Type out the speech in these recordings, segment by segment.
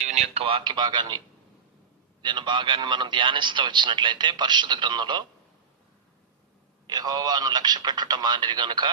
దేవుని యొక్క వాక్య భాగాన్ని మనం ధ్యానిస్తూ వచ్చినట్లయితే పరిశుద్ధ గ్రంథంలో యెహోవాను లక్ష్య పెట్టుట మానిరి గనుక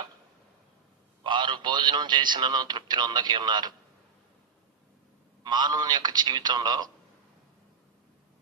వారు భోజనం చేసినను తృప్తి నొందకి ఉన్నారు. మానవుని యొక్క జీవితంలో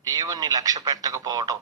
దేవుణ్ణి లక్ష్య పెట్టకపోవటం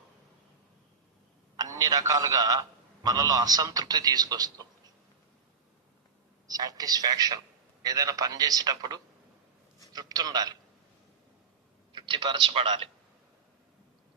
అన్ని రకాలుగా మనలో అసంతృప్తి తీసుకొస్తుంది. సాటిస్ఫాక్షన్, ఏదైనా పని చేసేటప్పుడు తృప్తి ఉండాలి, తృప్తిపరచబడాలి.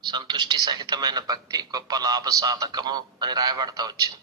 సంతుష్టి సహితమైన భక్తి గొప్ప లాభ సాధకము అని రాయబడతా వచ్చింది.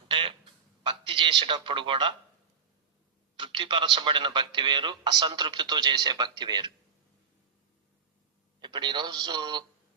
అంటే భక్తి చేసేటప్పుడు కూడా తృప్తిపరచబడిన భక్తి వేరు, అసంతృప్తితో చేసే భక్తి వేరు. ఇప్పుడు ఈరోజు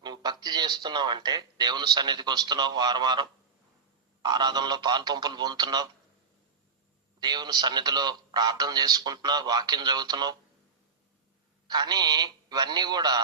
నువ్వు భక్తి చేస్తున్నావు అంటే దేవుని సన్నిధికి వస్తున్నావు, వారం వారం ఆరాధనలో పాల్పంపులు పొందుతున్నావు, దేవుని సన్నిధిలో ప్రార్థన చేసుకుంటున్నావు, వాక్యం చదువుతున్నావు. కానీ ఇవన్నీ కూడా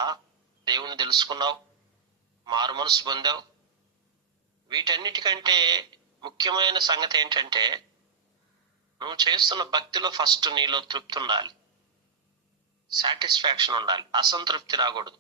దేవుని తెలుసుకున్నావు, మారు మనసు పొందావు. వీటన్నిటికంటే ముఖ్యమైన సంగతి ఏంటంటే నువ్వు చేస్తున్న భక్తిలో ఫస్ట్ నీలో తృప్తి ఉండాలి, సాటిస్ఫాక్షన్ ఉండాలి, అసంతృప్తి రాకూడదు.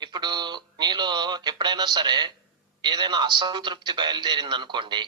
ఇప్పుడు నీలో ఎప్పుడైనా సరే ఏదైనా అసంతృప్తి బయలుదేరింది అనుకోండి,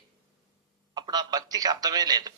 అప్పుడు ఆ భక్తికి అర్థమే లేదు.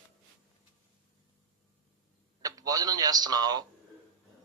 అంటే భోజనం చేస్తున్నావు,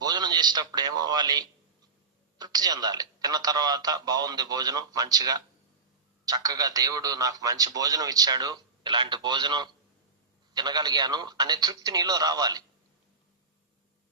భోజనం చేసేటప్పుడు ఏమవ్వాలి? తృప్తి చెందాలి. తిన్న తర్వాత బాగుంది భోజనం, మంచిగా చక్కగా దేవుడు నాకు మంచి భోజనం ఇచ్చాడు, ఇలాంటి భోజనం తినగలిగాను అనే తృప్తి నీలో రావాలి.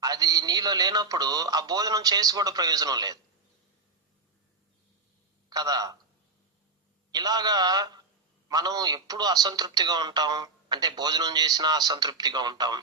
అది నీలో లేనప్పుడు ఆ భోజనం చేసి కూడా ప్రయోజనం లేదు కదా. ఇలాగా మనం ఎప్పుడు అసంతృప్తిగా ఉంటాం. అంటే భోజనం చేసినా అసంతృప్తిగా ఉంటాం,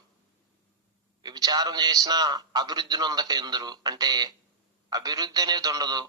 వ్యభిచారం చేసినా అభివృద్ధి నొందక ఎందురు. అంటే అభివృద్ధి అనేది ఉండదు,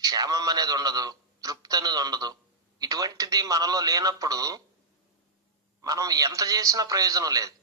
క్షేమం అనేది ఉండదు, తృప్తి అనేది ఉండదు. ఇటువంటిది మనలో లేనప్పుడు మనం ఎంత చేసినా ప్రయోజనం లేదు.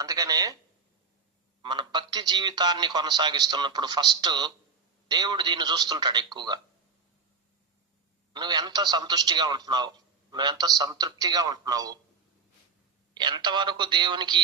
అందుకనే మన భక్తి జీవితాన్ని కొనసాగిస్తున్నప్పుడు ఫస్ట్ దేవుడు దీన్ని చూస్తుంటాడు ఎక్కువగా. నువ్వు ఎంత సంతుష్టిగా ఉంటున్నావు, నువ్వు ఎంత సంతృప్తిగా ఉంటున్నావు, ఎంతవరకు దేవునికి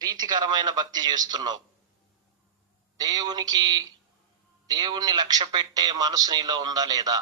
ప్రీతికరమైన భక్తి చేస్తున్నావు, దేవుణ్ణి లక్ష్య పెట్టే మనసు నీలో ఉందా లేదా.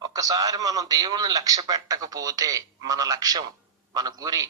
ఒక్కసారి మనం దేవుణ్ణి లక్ష్య పెట్టకపోతే మన లక్ష్యం, మన గురి,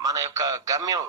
మన యొక్క గమ్యం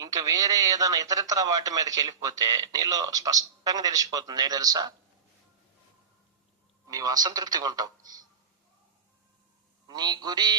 ఇంకా వేరే ఏదైనా ఇతరితర వాటి మీదకి వెళ్ళిపోతే నీలో స్పష్టంగా తెలిసిపోతుంది. ఏ తెలుసా? నీవు అసంతృప్తిగా ఉంటావు. నీ గురి,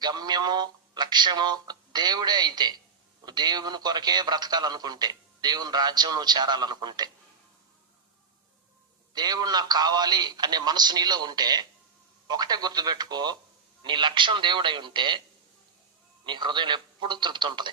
గమ్యము, లక్ష్యము దేవుడే అయితే, దేవుని కొరకే బ్రతకాలనుకుంటే, దేవుని రాజ్యం నువ్వు చేరాలనుకుంటే, దేవుడు నాకు కావాలి అనే మనసు నీలో ఉంటే ఒకటే గుర్తుపెట్టుకో, నీ లక్ష్యం దేవుడై ఉంటే నీ హృదయం ఎప్పుడు తృప్తి ఉంటది.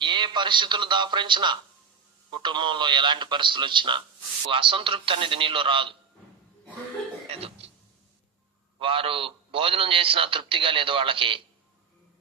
ఏ పరిస్థితులు దాపురించినా, కుటుంబంలో ఎలాంటి పరిస్థితులు వచ్చినా అసంతృప్తి అనేది నీలో రాదు. వారు భోజనం చేసినా తృప్తిగా లేదు వాళ్ళకి,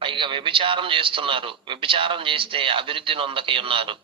పైగా వ్యభిచారం చేస్తున్నారు. వ్యభిచారం చేస్తే అభివృద్ధి నొందకై ఉన్నారు.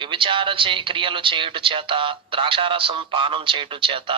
వ్యభిచార క్రియలు చేయుట చేత, ద్రాక్షారసం పానం చేయుట చేత,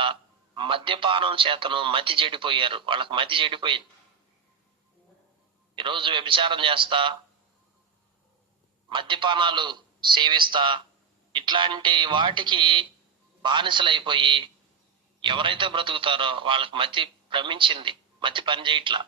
మద్యపానం చేతను మతి చెడిపోయారు. వాళ్ళకి మతి చెడిపోయింది. ఈరోజు వ్యభిచారం చేస్తా, మద్యపానాలు సేవిస్తా, ఇట్లాంటి వాటికి బానిసలైపోయి ఎవరైతే బ్రతుకుతారో వాళ్ళకి మతి భ్రమించింది, మతి పనిచేయట్లా.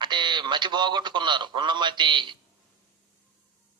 అంటే మతి పోగొట్టుకున్నారు. ఉన్న మతి,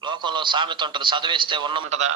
లోకంలో సామెత ఉంటది, చదివేస్తే ఉన్నమంటదా,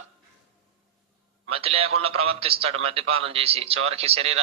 మతి లేకుండా ప్రవర్తిస్తాడు మద్యపానం చేసి. చివరికి శరీర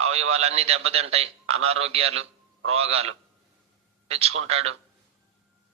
అవయవాలన్నీ దెబ్బతింటాయి, అనారోగ్యాలు, రోగాలు తెచ్చుకుంటాడు.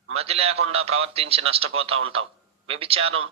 మతి లేకుండా ప్రవర్తించి నష్టపోతా ఉంటాం. వ్యభిచారం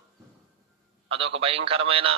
అదొక భయంకరమైన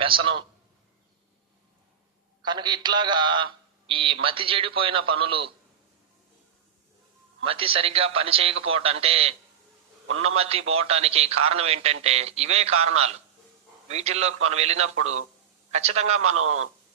వ్యసనం. కనుక ఇట్లాగా ఈ మతి చెడిపోయిన పనులు, మతి సరిగ్గా పని చేయకపోవటం, అంటే ఉన్నమతి పోవటానికి కారణం ఏంటంటే ఇవే కారణాలు. వీటిల్లోకి మనం వెళ్ళినప్పుడు ఖచ్చితంగా మనం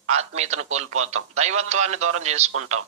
ఆత్మీయతను కోల్పోతాం, దైవత్వాన్ని దూరం చేసుకుంటాం.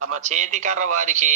తమ చేతికర్ర వారికి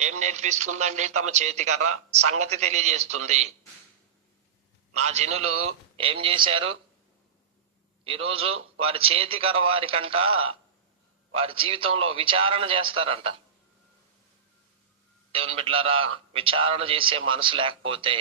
ఏం నేర్పిస్తుందండి? తమ చేతికర్ర సంగతి తెలియజేస్తుంది. నా జనులు ఏం చేశారు? ఈరోజు వారి చేతికర్ర వారికంట వారి జీవితంలో విచారణ చేస్తారంట. దేవుని బిడ్డలారా, విచారణ చేసే మనసు లేకపోతే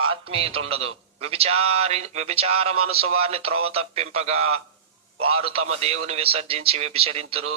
ఆత్మీయత ఉండదు. వ్యభిచార మనసు వారిని త్రోవ తప్పింపగా వారు తమ దేవుని విసర్జించి వ్యభిచరింతురు.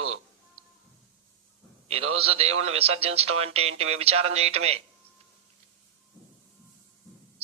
ఈ రోజు దేవుణ్ణి విసర్జించడం అంటే ఏంటి? వ్యభిచారం చేయటమే.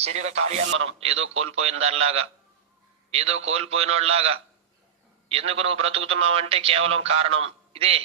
శరీర కార్యాలు మనం ఏదో కోల్పోయిన దానిలాగా, ఏదో కోల్పోయినోళ్ళలాగా. ఎందుకు నువ్వు బ్రతుకుతున్నావంటే కేవలం కారణం ఇదే.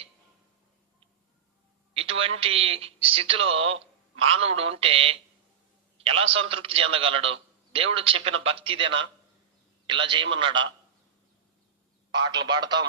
ఇటువంటి స్థితిలో మానవుడు ఉంటే ఎలా సంతృప్తి చెందగలడు? దేవుడు చెప్పిన భక్తి ఇదేనా? ఇలా చేయమన్నాడా? పాటలు పాడతాం,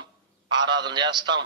ఆరాధన చేస్తాం,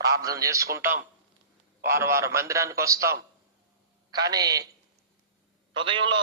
ప్రార్థన చేసుకుంటాం, వారం మందిరానికి వస్తాం, కానీ హృదయంలో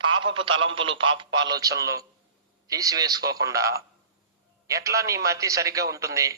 పాపపు తలంపులు, పాపపు ఆలోచనలు తీసివేసుకోకుండా ఎట్లా నీ మతి సరిగ్గా ఉంటుంది?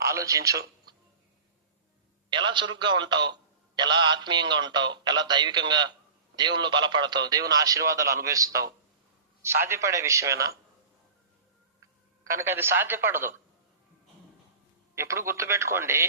ఆలోచించు. ఎలా చురుగ్గా ఉంటావు? ఎలా ఆత్మీయంగా ఉంటావు? ఎలా దైవికంగా దేవుళ్ళు బలపడతావు? దేవుని ఆశీర్వాదాలు అనుభవిస్తావు? సాధ్యపడే విషయమేనా? కనుక అది సాధ్యపడదు. ఎప్పుడు గుర్తుపెట్టుకోండి,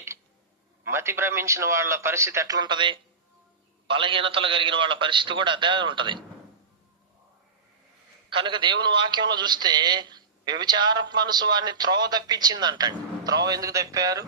మతి భ్రమించిన వాళ్ళ పరిస్థితి ఎట్లుంటది? బలహీనతలు కలిగిన వాళ్ళ పరిస్థితి కూడా అదే ఉంటది. కనుక దేవుని వాక్యంలో చూస్తే వ్యభిచార మనసు వారిని త్రోవ తప్పించింది అంటండి. త్రోవ ఎందుకు తప్పారు?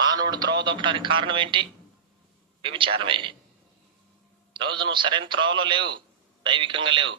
మానవుడు త్రోవ తప్పడానికి కారణం ఏంటి? వ్యభిచారమే. రోజు నువ్వు సరైన త్రోవలో లేవు, దైవికంగా లేవు,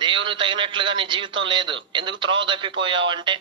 దేవుని తగినట్లుగా నీ జీవితం లేదు. ఎందుకు త్రోవ తప్పిపోయావు అంటే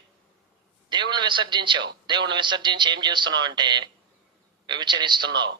దేవుణ్ణి విసర్జించావు. దేవుణ్ణి విసర్జించి ఏం చేస్తున్నావు అంటే వ్యభిచరిస్తున్నావు.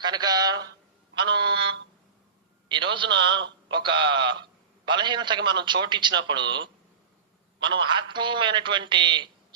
కనుక మనం ఈ రోజున ఒక బలహీనతకి మనం చోటిచ్చినప్పుడు మనం ఆత్మీయమైనటువంటి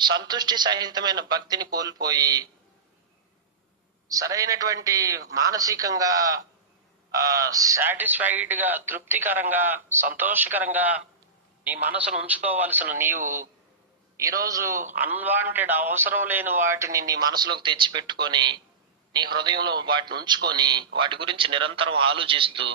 సంతుష్టి సహితమైన భక్తిని కోల్పోయి సరైనటువంటి మానసికంగా సాటిస్ఫైడ్ గా, తృప్తికరంగా, సంతోషకరంగా నీ మనసును ఉంచుకోవాల్సిన నీవు ఈరోజు అన్వాంటెడ్, అవసరం లేని వాటిని నీ మనసులోకి తెచ్చిపెట్టుకొని నీ హృదయంలో వాటిని ఉంచుకొని వాటి గురించి నిరంతరం ఆలోచిస్తూ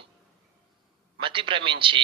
మతి భ్రమించి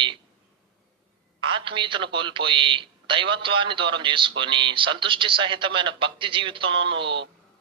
ఆత్మీయతను కోల్పోయి దైవత్వాన్ని దూరం చేసుకొని సంతుష్టి సహితమైన భక్తి జీవితంలో నువ్వు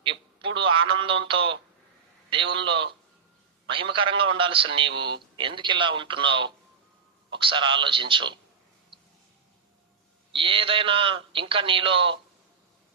ఎప్పుడు ఆనందంతో దేవుల్లో మహిమకరంగా ఉండాల్సిన నీవు ఎందుకు ఇలా ఉంటున్నావు? ఒకసారి ఆలోచించు. ఏదైనా ఇంకా నీలో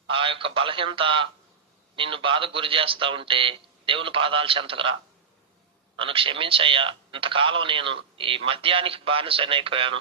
ఆ యొక్క బలహీనత నిన్ను బాధకు గురి చేస్తా ఉంటే దేవుని పాదాల చెంతకురా. నన్ను క్షమించయ్యా, ఇంతకాలం నేను ఈ మద్యానికి బానిసనైపోయాను,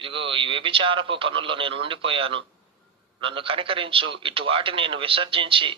ఇదిగో ఈ వ్యభిచారపు పనుల్లో నేను ఉండిపోయాను, నన్ను కనికరించు, ఇటు వాటిని నేను విసర్జించి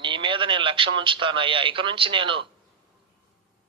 నీ మీద నేను లక్ష్యం ఉంచుతానయ్యా, ఇక నుంచి నేను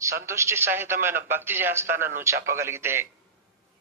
సంతుష్టి సహితమైన భక్తి చేస్తానని నువ్వు చెప్పగలిగితే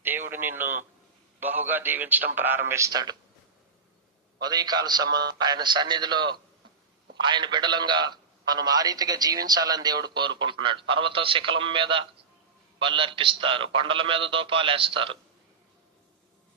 దేవుడు నిన్ను బహుగా దీవించడం ప్రారంభిస్తాడు. ఉదయకాల ఆయన సన్నిధిలో ఆయన బిడలంగా మనం ఆ రీతిగా జీవించాలని దేవుడు కోరుకుంటున్నాడు. పర్వత శిఖరం మీద బల్లర్పిస్తారు, కొండల మీద దూపాలేస్తారు.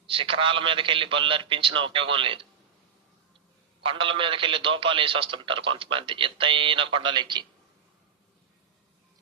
శిఖరాల మీదకి వెళ్ళి బల్లర్పించిన ఉపయోగం లేదు. కొండల మీదకి వెళ్ళి దూపాలు వేసి వస్తుంటారు కొంతమంది, ఎత్తైన కొండలెక్కి.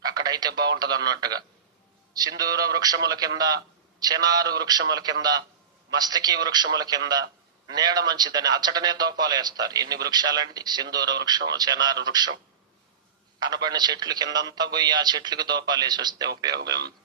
అక్కడైతే బాగుంటది అన్నట్టుగా. సింధూర వృక్షముల కింద, చినారు వృక్షముల కింద, మస్తకి వృక్షముల కింద నీడ మంచిదని అచ్చటనే దూపాలు వేస్తారు. ఎన్ని వృక్షాలండి? సింధూర వృక్షం, చినారు వృక్షం, కనబడిన చెట్లు కిందంతా పోయి ఆ చెట్లకు దూపాలు వేసి వస్తే ఉపయోగం ఏముంది?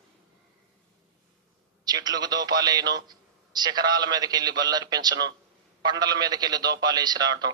చెట్లకు దూపాలేను, శిఖరాల మీదకి వెళ్ళి బల్లర్పించను, కొండల మీదకి వెళ్ళి దూపాలు వేసి రావటం.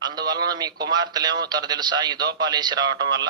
అందువలన మీ కుమార్తెలు ఏమవుతారు తెలుసా? ఈ దూపాలు వేసి రావటం వల్ల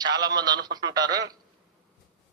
చాలా మంది అనుకుంటుంటారు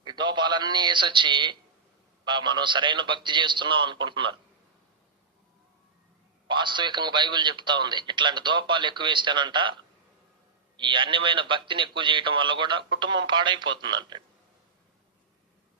ఈ దూపాలన్నీ వేసొచ్చి మనం సరైన భక్తి చేస్తున్నాం అనుకుంటున్నారు. వాస్తవికంగా బైబిల్ చెప్తా ఉంది, ఇట్లాంటి దూపాలు ఎక్కువ వేస్తేనంట ఈ అన్యమైన భక్తిని ఎక్కువ చేయటం వల్ల కూడా కుటుంబం పాడైపోతుందంట.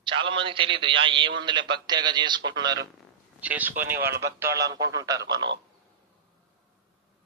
చాలా మందికి తెలియదు. ఏముందిలే భక్తిగా చేసుకుంటున్నారు, చేసుకొని వాళ్ళ భక్తి వాళ్ళు అనుకుంటుంటారు. మనం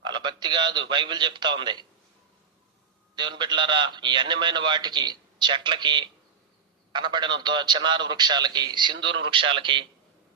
వాళ్ళ భక్తి కాదు, బైబిల్ చెప్తా ఉంది. దేవుని బిడ్డలారా, ఈ అన్యమైన వాటికి, చెట్లకి, కనబడిన చినారు వృక్షాలకి, సింధూరు వృక్షాలకి,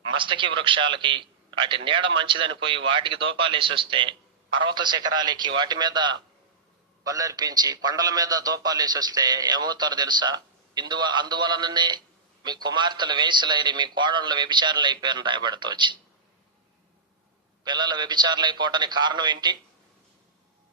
మస్తకి వృక్షాలకి వాటి నీడ మంచిదని పోయి వాటికి దూపాలు వేసి వస్తే, పర్వత శిఖరాలకి వాటి మీద బల్లర్పించి కొండల మీద దూపాలు వేసి వస్తే ఏమవుతారో తెలుసా? అందువలననే మీ కుమార్తెలు వేసులైరి, మీ కోడళ్ళు వ్యభిచారులు అయిపోయారని రాయబడతా వచ్చి. పిల్లలు వ్యభిచారులు అయిపోవడానికి కారణం ఏంటి?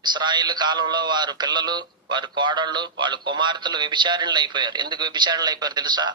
ఇశ్రాయేల్ కాలంలో వారి పిల్లలు, వారి కోడళ్ళు, వాళ్ళ కుమార్తెలు వ్యభిచారిణులు అయిపోయారు. ఎందుకు వ్యభిచారిణులు అయిపోయారు తెలుసా?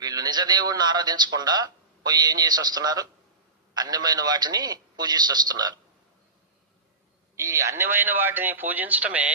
వీళ్ళు నిజ దేవుణ్ణి ఆరాధించకుండా పోయి ఏం చేసి వస్తున్నారు? అన్యమైన వాటిని పూజిస్తూ వస్తున్నారు. ఈ అన్యమైన వాటిని పూజించటమే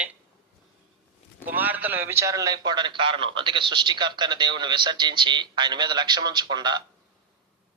కుమార్తెలు వ్యభిచారులు అయిపోవడానికి కారణం. అందుకే సృష్టికర్త అయిన దేవుణ్ణి విసర్జించి ఆయన మీద లక్ష్యం ఉంచకుండా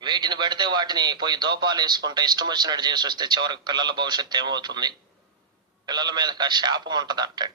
వేటిని పెడితే వాటిని పోయి దోపాలు వేసుకుంటే ఇష్టం వచ్చినట్టు చేసి వస్తే చివరికి పిల్లల భవిష్యత్తు ఏమవుతుంది? పిల్లల మీద శాపం ఉంటది అంటాడు.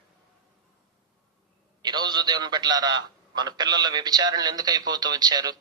ఈరోజు దేవుని బిడ్డలారా, మన పిల్లల వ్యభిచారులు ఎందుకు అయిపోతూ వచ్చారు?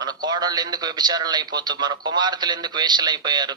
మన కోడళ్ళు ఎందుకు వ్యభిచారులు అయిపోతూ, మన కుమార్తెలు ఎందుకు వేషలు అయిపోయారు?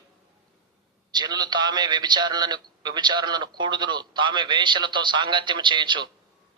జనులు తామే వ్యభిచారులను కూడుదురు, తామే వేషలతో సాంగత్యం చేయొచ్చు,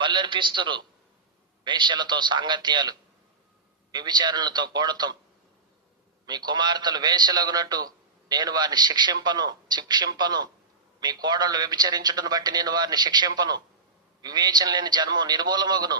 బల్లర్పిస్తురు. వేషలతో సాంగత్యాలు, వ్యభిచారులతో కూడతాం. మీ కుమార్తెలు వేషలగునట్టు నేను వారిని శిక్షింపను. మీ కోడళ్ళు వ్యభిచరించుటను బట్టి నేను వారిని శిక్షింపను. వివేచన లేని జన్మం నిర్మూలమగును.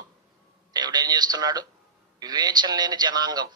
దేవుడు ఏం చేస్తున్నాడు? వివేచన లేని జనాంగం.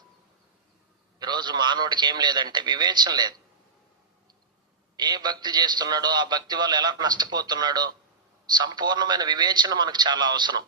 ఈరోజు మానవుడికి ఏం లేదంటే వివేచన లేదు. ఏ భక్తి చేస్తున్నాడో ఆ భక్తి వల్ల ఎలా నష్టపోతున్నాడో సంపూర్ణమైన వివేచన మనకు చాలా అవసరం.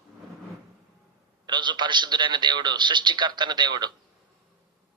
ఈరోజు పరిశుద్ధుడైన దేవుడు, సృష్టికర్త అయిన దేవుడు,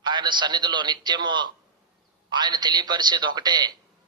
ఆయన సన్నిధిలో నిత్యము ఆయన తెలియపరిచేది ఒకటే.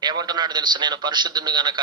ఏమంటున్నాడు తెలుసు? నేను పరిశుద్ధుని గనక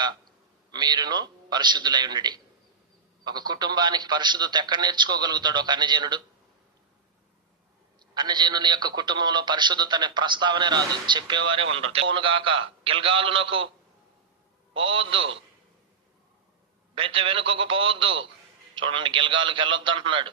మీరును పరిశుద్ధులై ఉండి. ఒక కుటుంబానికి పరిశుద్ధత ఎక్కడ నేర్చుకోగలుగుతాడు ఒక అన్యజనుడు? అన్యజనుని యొక్క కుటుంబంలో పరిశుద్ధత అనే ప్రస్తావనే రాదు, చెప్పేవారే ఉండరు. తెలుగుగాక గిల్గాలునకు పోవద్దు, బేత వెనుకకు పోవద్దు. చూడండి, గిల్గాలుకి వెళ్ళొద్దు అంటున్నాడు.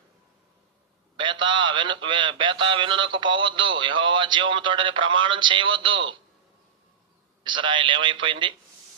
బేతా వెనునకు పోవద్దు, యెహోవా జీవముతోడని ప్రమాణం చేయవద్దు. ఇశ్రాయేలు ఏమైపోయింది?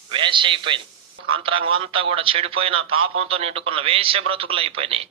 వేశ్య అయిపోయింది. అంతరంగం అంతా కూడా చెడిపోయిన పాపంతో నిండుకున్న వేశ్య బ్రతుకులు అయిపోయినాయి.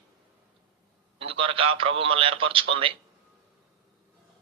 ఇందుకొరక ప్రభు మనల్ని ఏర్పరచుకుంది.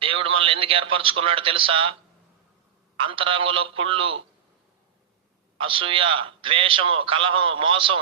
దేవుడు మనల్ని ఎందుకు ఏర్పరచుకున్నాడు తెలుసా? అంతరంగంలో కుళ్ళు, అసూయ, ద్వేషము, కలహం, మోసం,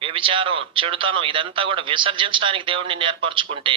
వ్యభిచారం, చెడుతనం ఇదంతా కూడా విసర్జించడానికి దేవుడు నిన్ను ఏర్పరచుకుంటే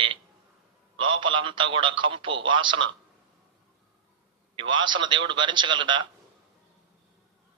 లోపలంతా కూడా కంపు వాసన. ఈ వాసన దేవుడు భరించగలడా?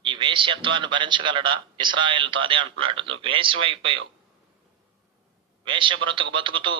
ఈ వేశ్యత్వాన్ని భరించగలడా? ఇశ్రాయేలుతో అదే అంటున్నాడు, నువ్వు వేశ్యమైపోయావు. వేశ్య బతుకుతూ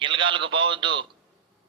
గిల్గాలకు పోవద్దు,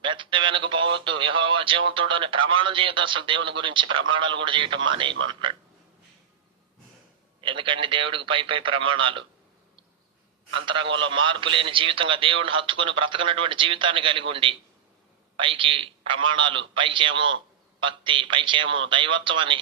బెత్త వెనుక పోవద్దు, యెహోవా జీవంతుడు అని ప్రమాణం చేయొద్దు. అసలు దేవుని గురించి ప్రమాణాలు కూడా చేయటం మానేయమంటున్నాడు. ఎందుకంటే దేవుడికి పై ప్రమాణాలు, అంతరంగంలో మార్పు లేని జీవితంగా దేవుడిని హత్తుకుని బ్రతకనటువంటి జీవితాన్ని కలిగి ఉండి పైకి ప్రమాణాలు, పైకేమో భక్తి, పైకేమో దైవత్వం అని,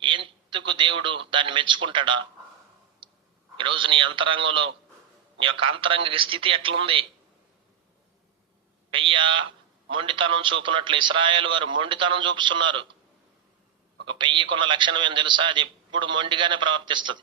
ఎందుకు దేవుడు దాన్ని మెచ్చుకుంటాడా? ఈరోజు నీ అంతరంగంలో నీ యొక్క అంతరంగ స్థితి ఎట్లుంది? పెయ్య మొండితనం చూపునట్లు ఇశ్రాయేలు వారు మొండితనం చూపుతున్నారు. ఒక పెయ్యకున్న లక్షణం ఏం తెలుసా? అది ఎప్పుడు మొండిగానే ప్రవర్తిస్తుంది.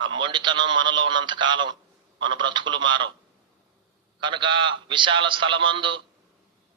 ఆ మొండితనం మనలో ఉన్నంత కాలం మన బ్రతుకులు మారం. కనుక విశాల స్థలమందు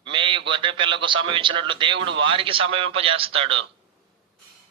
మేయి గొర్రె పిల్లకు సమవించినట్లు దేవుడు వారికి సమవింపజేస్తాడు.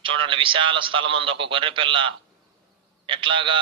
చూడండి, విశాల స్థలమందు ఒక గొర్రె పిల్ల ఎట్లాగా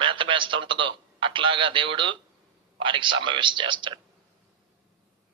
మేత వేస్తుంటుందో అట్లాగా దేవుడు వారికి సమవింపజేస్తాడు.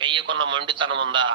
పెయ్యకున్న మొండితనం ఉందా?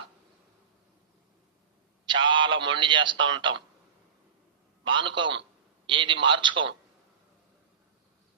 చాలా మొండి చేస్తూ ఉంటాం, మానుకోం, ఏది మార్చుకోం.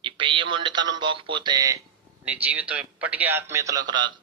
ఈ పెయ్య మొండితనం పోకపోతే నీ జీవితం ఎప్పటికీ ఆత్మీయతలోకి రాదు.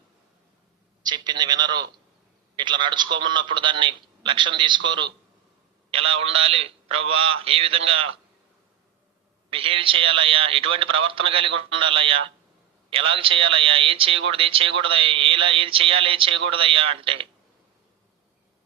చెప్పింది వినరు, ఇట్లా నడుచుకోమన్నప్పుడు దాన్ని లక్ష్యం తీసుకోరు. ఎలా ఉండాలి ప్రభువా, ఏ విధంగా బిహేవ్ చేయాలయ్యా, ఎటువంటి ప్రవర్తన కలిగి ఉండాలయ్యా, ఎలాగ చేయాలయ్యా, ఏది చేయకూడదయ్యా, ఏది చేయాలి ఏది చేయకూడదయ్యా అంటే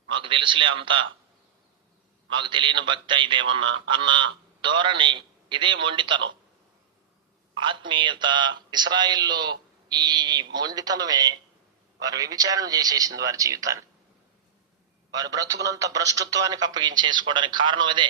మాకు తెలుసులే అంతా, మాకు తెలియని భక్తి ఇదేమన్నా అన్న ధోరణి, ఇదే మొండితనం. ఆత్మీయత ఇశ్రాయేల్లో ఈ మొండితనమే వారు వ్యభిచారం చేసేసింది వారి జీవితాన్ని. వారి బ్రతుకునంత భ్రష్టత్వానికి అప్పగించేసుకోవడానికి కారణం అదే.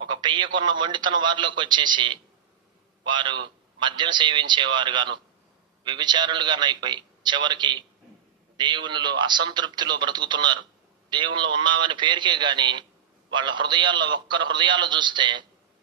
ఒక పెయ్యకున్న మొండితనం వారిలోకి వచ్చేసి వారు మద్యం సేవించేవారు గాను వ్యభిచారులుగాను అయిపోయి చివరికి దేవునిలో అసంతృప్తిలో బ్రతుకుతున్నారు. దేవునిలో ఉన్నామని పేరుకే గాని వాళ్ళ హృదయాల్లో ఒక్కరి హృదయాల్లో చూస్తే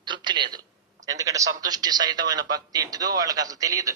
తృప్తి లేదు. ఎందుకంటే సంతుష్టి సహితమైన భక్తి ఏంటిదో వాళ్ళకి అసలు తెలియదు.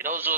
ఈరోజు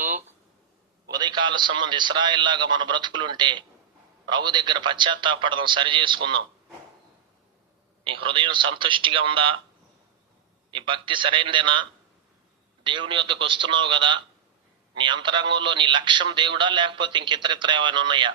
ఉదయకాల సంబంధి ఇశ్రాయేల్ లాగా మన బ్రతుకులుంటే ప్రభు దగ్గర పశ్చాత్తాపడదాం, సరి చేసుకుందాం. నీ హృదయం సంతుష్టిగా ఉందా? నీ భక్తి సరైనదేనా? దేవుని యొద్దకు వస్తున్నావు కదా? నీ అంతరంగంలో నీ లక్ష్యం దేవుడా, లేకపోతే ఇతరితర ఏమైనా ఉన్నాయా?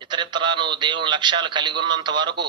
ఇతరితర నువ్వు దేవుని లక్ష్యాలు కలిగి ఉన్నంత వరకు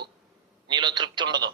నీలో తృప్తి ఉండదు.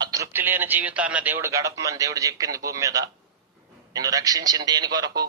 ఆ తృప్తి లేని జీవితాన్ని దేవుడు గడపమని దేవుడు చెప్పింది భూమి మీద. నిన్ను రక్షించింది దేని కొరకు?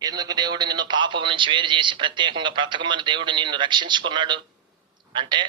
ఎందుకు దేవుడు నిన్ను పాపం నుంచి వేరు చేసి ప్రత్యేకంగా బ్రతకమని దేవుడు నిన్ను రక్షించుకున్నాడు అంటే,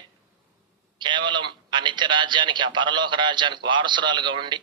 కేవలం ఆ నిత్య రాజ్యానికి, ఆ పరలోక రాజ్యానికి వారసురాలుగా ఉండి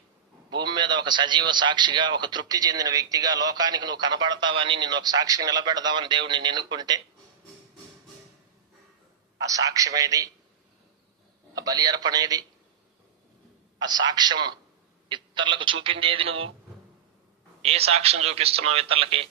భూమి మీద ఒక సజీవ సాక్షిగా, ఒక తృప్తి చెందిన వ్యక్తిగా లోకానికి నువ్వు కనబడతావని, నిన్ను ఒక సాక్షిగా నిలబెడదామని దేవుడు నిన్ను ఎన్నుకుంటే, ఆ సాక్ష్యమేది? ఆ బలి అర్పణేది? ఆ సాక్ష్యం ఇతరులకు చూపిందేది? నువ్వు ఏ సాక్ష్యం చూపిస్తున్నావు ఇతరులకి?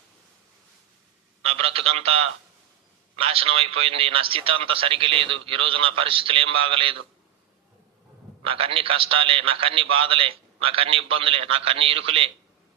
నా బ్రతుకంతా నాశనం అయిపోయింది, నా స్థితి అంతా సరిగ్గా లేదు, ఈరోజు నా పరిస్థితులు ఏం బాగలేదు, నాకు అన్ని కష్టాలే, నాకు అన్ని బాధలే, నాకు అన్ని ఇబ్బందులే, నాకు అన్ని ఇరుకులే,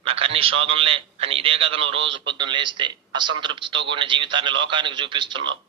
నాకు అన్ని శోధనలే అని ఇదే కదా నువ్వు రోజు పొద్దున్న లేస్తే అసంతృప్తితో కూడిన జీవితాన్ని లోకానికి చూపిస్తున్నావు.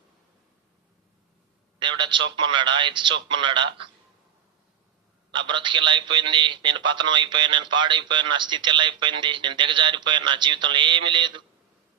దేవుడు అది చూపమన్నాడా? ఎత్తి చూపమన్నాడా? నా బ్రతుకు ఎలా అయిపోయింది, నేను పతనం అయిపోయాను, నేను పాడైపోయాను, నా స్థితి ఎలా అయిపోయింది, నేను దిగజారిపోయాను, నా జీవితంలో ఏమీ లేదు,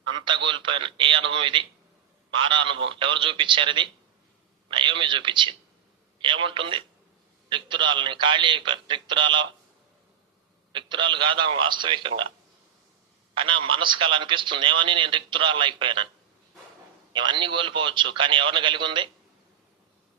అంతా కోల్పోయాను. ఏ అనుభవం ఇది? మారా అనుభవం. ఎవరు చూపించారు ఇది? నయోమి చూపించింది. ఏమంటుంది? రిక్తురాలని, ఖాళీ అయిపోయాను. రిక్తురాలు కాదా వాస్తవికంగా, కానీ ఆ మనసుకు అలా అనిపిస్తుంది. ఏమని? నేను రిక్తురాలు అయిపోయానని. ఇవన్నీ కోల్పోవచ్చు, కానీ ఎవరిని కలిగి ఉంది?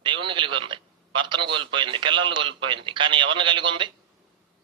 దేవుణ్ణి కలిగి ఉంది. భర్తను కోల్పోయింది, పిల్లల్ని కోల్పోయింది, కానీ ఎవరిని కలిగి ఉంది?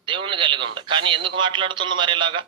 దేవుణ్ణి కలిగి ఉంది. కానీ ఎందుకు మాట్లాడుతుంది మరి ఇలాగా?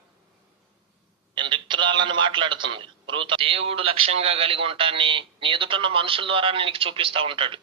నేను రిక్తురాలని మాట్లాడుతుంది. రూత దేవుడు లక్ష్యంగా కలిగి ఉంటాన్ని నీ ఎదుటున్న మనుషుల ద్వారా నీకు చూపిస్తా ఉంటాడు.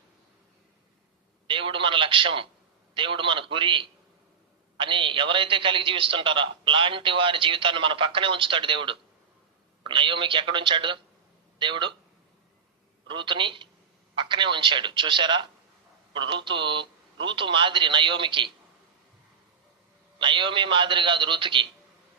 దేవుడు మన లక్ష్యం, దేవుడు మన గురి అని ఎవరైతే కలిగి జీవిస్తుంటారో అలాంటి వారి జీవితాన్ని మన పక్కనే ఉంచుతాడు దేవుడు. ఇప్పుడు నయోమికి ఎక్కడ ఉంచాడు దేవుడు? రూతుని పక్కనే ఉంచాడు. చూసారా? ఇప్పుడు రూతు మాదిరి నయోమికి. నయోమి మాదిరి కాదు రూతుకి.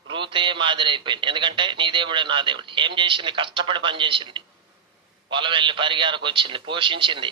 రూతే మాదిరి అయిపోయింది. ఎందుకంటే నీ దేవుడే నా దేవుడు. ఏం చేసింది? కష్టపడి పని చేసింది, పొలం వెళ్ళి పరిగారకు వచ్చింది, పోషించింది,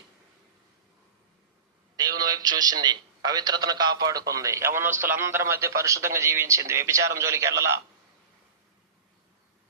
దేవుని వైపు చూసింది, పవిత్రతను కాపాడుకుంది, యవనస్తులందరి మధ్య పరిశుద్ధంగా జీవించింది, వ్యభిచారం జోలికి వెళ్ళలా.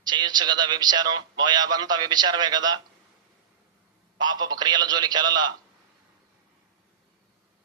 చేయొచ్చు కదా వ్యభిచారం, మోయాబంతా వ్యభిచారమే కదా. పాపపు క్రియల జోలికి వెళ్ళలా.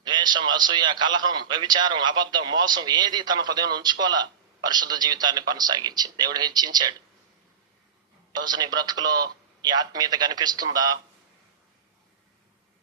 ద్వేషం, అసూయ, కలహం, వ్యభిచారం, అబద్ధం, మోసం ఏది తన హృదయం ఉంచుకోవాలా. పరిశుద్ధ జీవితాన్ని కొనసాగించింది. దేవుడు హెచ్చించాడు. రోజు నీ బ్రతుకులో ఈ ఆత్మీయత కనిపిస్తుందా?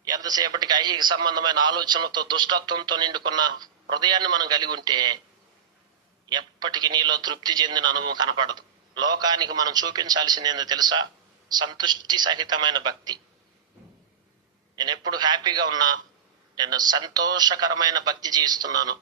ఎంతసేపటికి ఐహిక సంబంధమైన ఆలోచనలతో, దుష్టత్వంతో నిండుకున్న హృదయాన్ని మనం కలిగి ఉంటే ఎప్పటికీ నీలో తృప్తి చెందిన అనుభవం కనపడదు. లోకానికి మనం చూపించాల్సింది ఏందో తెలుసా? సంతుష్టి సహితమైన భక్తి. నేను ఎప్పుడు హ్యాపీగా ఉన్నా, నేను సంతోషకరమైన భక్తి జీవిస్తున్నాను,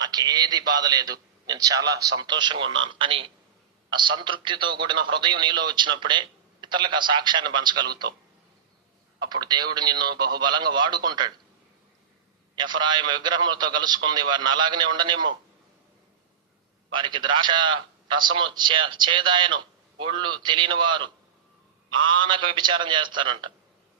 నాకేది బాధ లేదు, నేను చాలా సంతోషంగా ఉన్నాను అని ఆ సంతృప్తితో కూడిన హృదయం నీలో వచ్చినప్పుడే ఇతరులకు ఆ సాక్ష్యాన్ని పంచగలుగుతావు. అప్పుడు దేవుడు నిన్ను బహుబలంగా వాడుకుంటాడు. ఎఫ్రాయిము విగ్రహములతో కలుసుకుంది, వారిని అలాగనే ఉండనేమో. వారికి ద్రాక్ష రసము చేదాయను, ఒళ్ళు తెలియని వారు ఆనక వ్యభిచారం చేస్తారంట.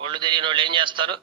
ఒళ్ళు తెలియని వాళ్ళు ఏం చేస్తారు?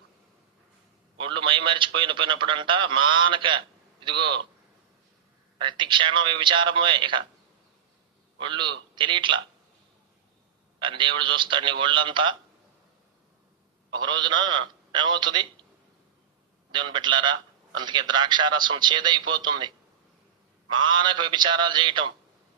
ఒళ్ళు మైమరిచిపోయినప్పుడంట మానక ఇదిగో ప్రతి క్షణం వ్యభిచారమే. ఇక ఒళ్ళు తెలియట్లా, కానీ దేవుడు చూస్తాడు నీ ఒళ్ళంతా. ఒక రోజున ఏమవుతుంది దేవుని బిడ్డలారా? అందుకే ద్రాక్షారసం చేదైపోతుంది. మానక వ్యభిచారాలు చేయటం,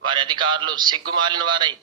వారి అధికారులు సిగ్గుమాలిన వారై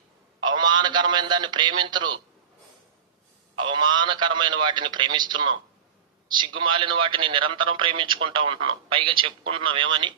అవమానకరమైన దాన్ని ప్రేమించరు. అవమానకరమైన వాటిని ప్రేమిస్తున్నాం, సిగ్గుమాలిన వాటిని నిరంతరం ప్రేమించుకుంటా ఉంటున్నాం. పైగా చెప్పుకుంటున్నాం ఏమని?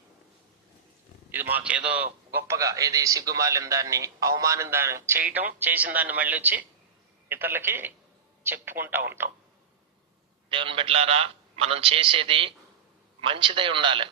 ఇది మాకేదో గొప్పగా, ఏది సిగ్గుమాలిన దాన్ని, అవమానం దాన్ని చేయటం, చేసిన దాన్ని మళ్ళీ వచ్చి ఇతరులకి చెప్పుకుంటా ఉంటాం. దేవుని బిడ్డలారా, మనం చేసేది మంచిదై ఉండాలి,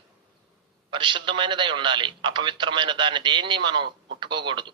పరిశుద్ధమైనదై ఉండాలి. అపవిత్రమైన దాన్ని దేన్ని మనం ముట్టుకోకూడదు.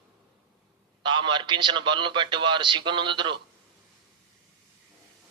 తాము అర్పించిన బలును బట్టి వారు సిగ్గునందుదురు.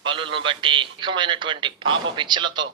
బలులను బట్టి ఏకమైనటువంటి పాప పిచ్చిలతో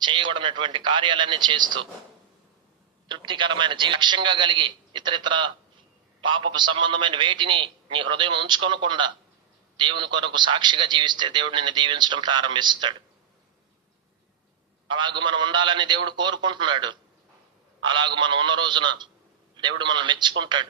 చేయకూడనటువంటి కార్యాలన్నీ చేస్తూ తృప్తికరమైన లక్ష్యంగా కలిగి ఇతరితర పాపపు సంబంధమైన వేటిని నీ హృదయం ఉంచుకొనకుండా దేవుని కొరకు సాక్షిగా జీవిస్తే దేవుడు నిన్ను దీవించడం ప్రారంభిస్తాడు. అలాగూ మనం ఉండాలని దేవుడు కోరుకుంటున్నాడు. అలాగూ మనం ఉన్న రోజున దేవుడు మనల్ని మెచ్చుకుంటాడు.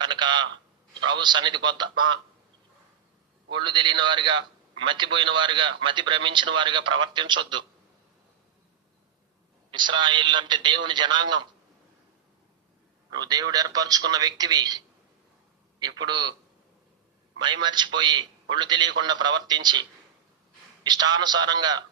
కనుక ప్రభు సన్నిధికి వద్దామా? ఒళ్ళు తెలియని వారిగా, మతిపోయిన వారిగా, మతి భ్రమించిన వారిగా ప్రవర్తించొద్దు. ఇశ్రాయేలు అంటే దేవుని జనాంగం. నువ్వు దేవుడు ఏర్పరచుకున్న వ్యక్తివి. ఇప్పుడు మైమర్చిపోయి ఒళ్ళు తెలియకుండా ప్రవర్తించి ఇష్టానుసారంగా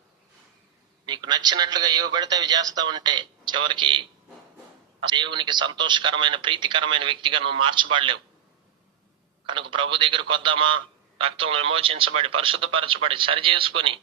నీకు నచ్చినట్లుగా ఏవి పడితే అవి చేస్తా ఉంటే చివరికి దేవునికి సంతోషకరమైన, ప్రీతికరమైన వ్యక్తిగా నువ్వు మార్చబడలేవు. కనుక ప్రభు దగ్గరకు వద్దామా? రక్తం విమోచించబడి, పరిశుద్ధపరచబడి, సరి చేసుకొని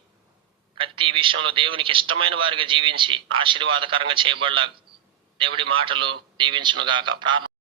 ప్రతి విషయంలో దేవునికి ఇష్టమైన వారిగా జీవించి ఆశీర్వాదకరంగా చేయబడలా దేవుడి మాటలు దీవించునుగాక. ప్రార్థన.